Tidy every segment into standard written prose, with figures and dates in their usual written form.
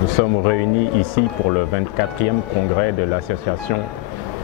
Nous sommes réunis ici pour le 24e congrès de l'Association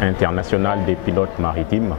internationale des pilotes maritimes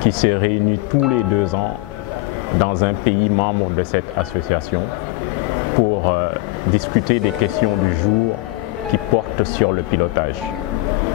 qui se réunit tous les 2 ans dans un pays membre de cette association pour discuter des questions du jour qui portent sur le pilotage.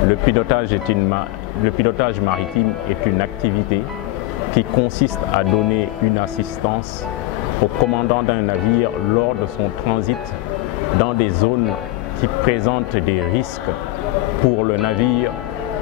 Le pilotage maritime est une activité qui consiste à donner une assistance au commandant d'un navire lors de son transit dans des zones qui présentent des risques pour le navire,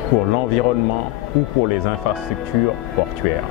pour l'environnement ou pour les infrastructures portuaires.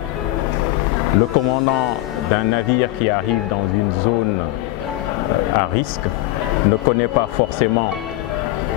Le commandant d'un navire qui arrive dans une zone à risque ne connaît pas forcément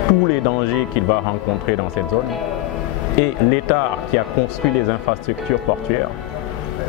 tous les dangers qu'il va rencontrer dans cette zone, et l'État qui a construit les infrastructures portuaires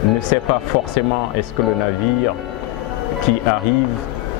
ne sait pas forcément est-ce que le navire qui arrive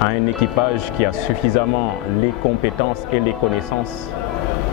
a un équipage qui a suffisamment les compétences et les connaissances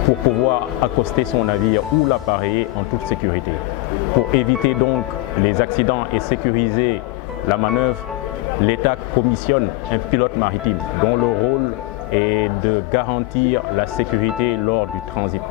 pour pouvoir accoster son navire ou l'appareiller en toute sécurité. Pour éviter donc les accidents et sécuriser la manœuvre, l'État commissionne un pilote maritime dont le rôle est de garantir la sécurité lors du transit.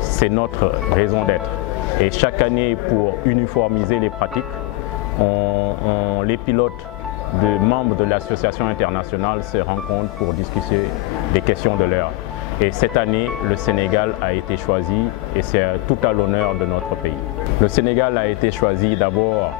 C'est notre raison d'être. Et chaque année, pour uniformiser les pratiques, les pilotes membres de l'association internationale se rencontrent pour discuter des questions de l'heure. Et cette année, le Sénégal a été choisi et c'est tout à l'honneur de notre pays. Le Sénégal a été choisi d'abord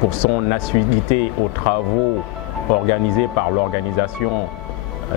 pour son assiduité aux travaux organisés par l'organisation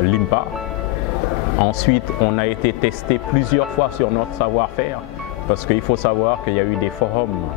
LIMPA. Ensuite, on a été testé plusieurs fois sur notre savoir-faire parce qu'il faut savoir qu'il y a eu des forums,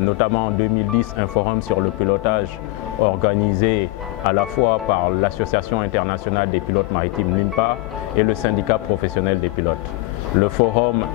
notamment en 2010, un forum sur le pilotage organisé à la fois par l'Association internationale des pilotes maritimes LIMPA et le syndicat professionnel des pilotes. Le forum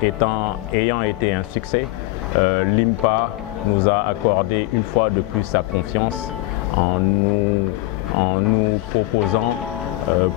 ayant été un succès, LIMPA nous a accordé une fois de plus sa confiance en nous proposant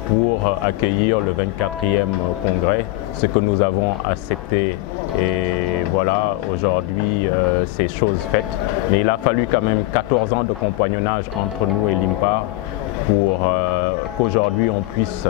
pour accueillir le 24e congrès, ce que nous avons accepté. Et voilà, aujourd'hui, c'est chose faite. Mais il a fallu quand même 14 ans de compagnonnage entre nous et l'IMPA pour qu'aujourd'hui on puisse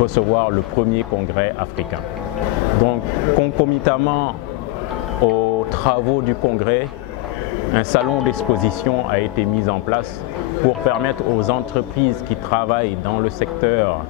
recevoir le premier congrès africain. Donc, concomitamment aux travaux du congrès, un salon d'exposition a été mis en place pour permettre aux entreprises qui travaillent dans le secteur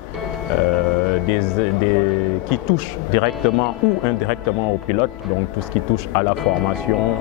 qui touchent directement ou indirectement aux pilotes, donc tout ce qui touche à la formation,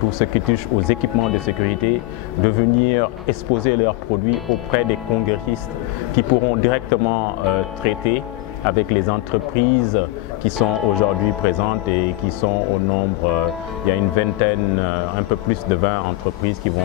tout ce qui touche aux équipements de sécurité, de venir exposer leurs produits auprès des congressistes qui pourront directement traiter avec les entreprises qui sont aujourd'hui présentes et qui sont au nombre, il y a une vingtaine, un peu plus de 20 entreprises qui vont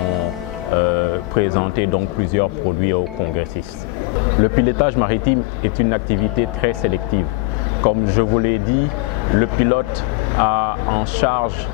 présenter donc plusieurs produits aux congressistes. Le pilotage maritime est une activité très sélective. Comme je vous l'ai dit, le pilote a en charge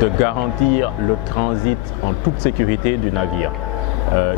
de garantir le transit en toute sécurité du navire.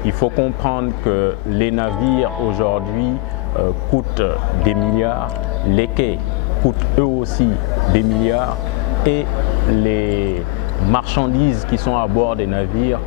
Il faut comprendre que les navires aujourd'hui coûtent des milliards, les quais coûtent eux aussi des milliards et les marchandises qui sont à bord des navires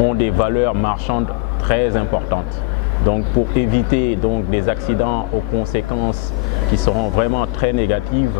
ont des valeurs marchandes très importantes. Donc pour éviter donc des accidents aux conséquences qui seront vraiment très négatives,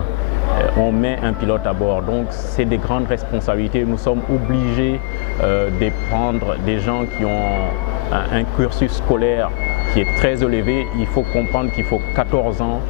on met un pilote à bord. Donc c'est des grandes responsabilités. Nous sommes obligés de prendre des gens qui ont un cursus scolaire qui est très élevé. Il faut comprendre qu'il faut 14 ans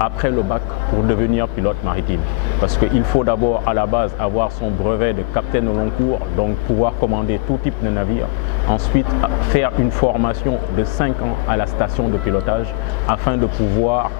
après le bac pour devenir pilote maritime. Parce qu'il faut d'abord à la base avoir son brevet de capitaine au long cours, donc pouvoir commander tout type de navire. Ensuite, faire une formation de 5 ans à la station de pilotage afin de pouvoir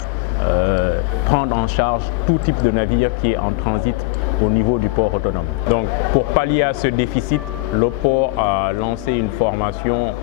prendre en charge tout type de navire qui est en transit au niveau du port autonome. Donc pour pallier à ce déficit, le port a lancé une formation,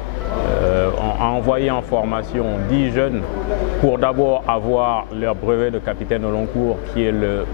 a envoyé en formation 10 jeunes pour d'abord avoir leur brevet de capitaine au long cours qui est le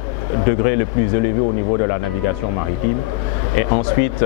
degré le plus élevé au niveau de la navigation maritime, et ensuite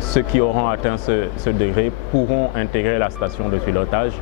ceux qui auront atteint ce degré pourront intégrer la station de pilotage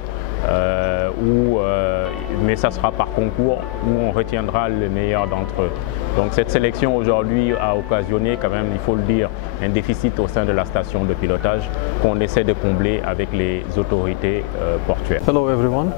mais ça sera par concours où on retiendra les meilleurs d'entre eux. Donc cette sélection aujourd'hui a occasionné quand même, il faut le dire, un déficit au sein de la station de pilotage qu'on essaie de combler avec les autorités portuaires. Hello everyone,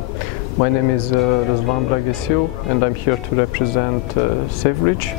my name is Răzvan Bragesiu and I'm here to represent SafeBridge.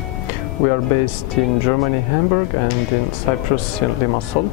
We are based in Germany, Hamburg, and in Cyprus, in Limassol.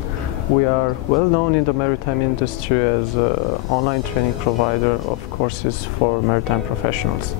We are well known in the maritime industry as an online training provider of courses for maritime professionals.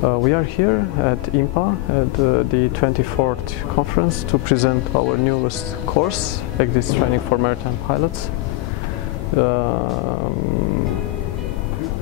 We are here at IMPA at the 24th conference to present our newest course, ECDIS Training for Maritime Pilots.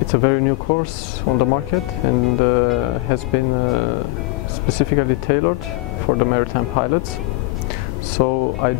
It's a very new course on the market and has been specifically tailored for the maritime pilots. So I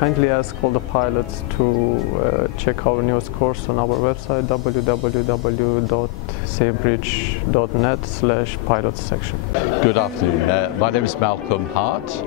kindly ask all the pilots to check our newest course on our website www.safebridge.net/pilots section. Good afternoon. My name is Malcolm Hart.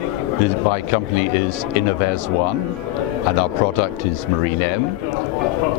My company is Innovez One and our product is Marine M.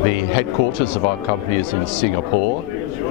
The headquarters of our company is in Singapore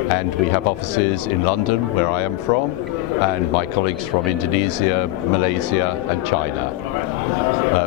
and we have offices in London, where I am from, and my colleagues from Indonesia, Malaysia and China.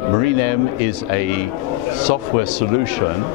Marine M is a software solution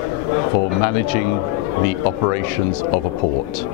for managing the operations of a port.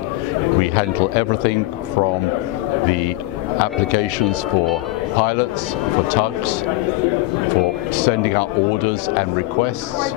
We handle everything from the applications for pilots, for tugs, for sending out orders and requests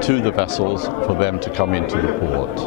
to the vessels for them to come into the port.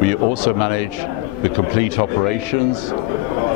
We also manage the complete operations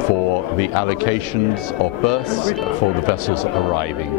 for the allocations of berths for the vessels arriving.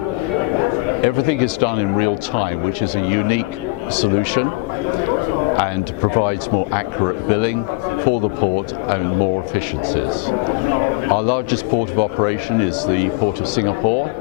Everything is done in real time, which is a unique solution and provides more accurate billing for the port and more efficiencies. Our largest port of operation is the Port of Singapore.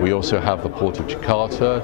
We also have the Port of Jakarta,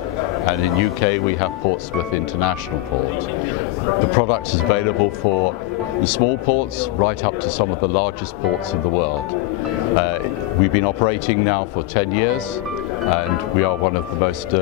and in UK we have Portsmouth International Port. The product is available for the small ports right up to some of the largest ports in the world. We've been operating now for 10 years and we are one of the most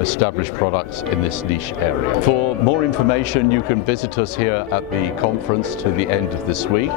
established products in this niche area. For more information you can visit us here at the conference to the end of this week.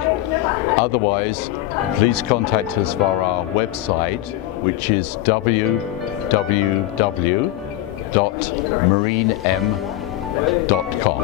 Otherwise, please contact us via our website, which is www.marineM.com.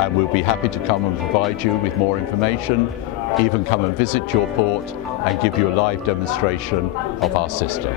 And we'll be happy to come and provide you with more information, even come and visit your port and give you a live demonstration of our system.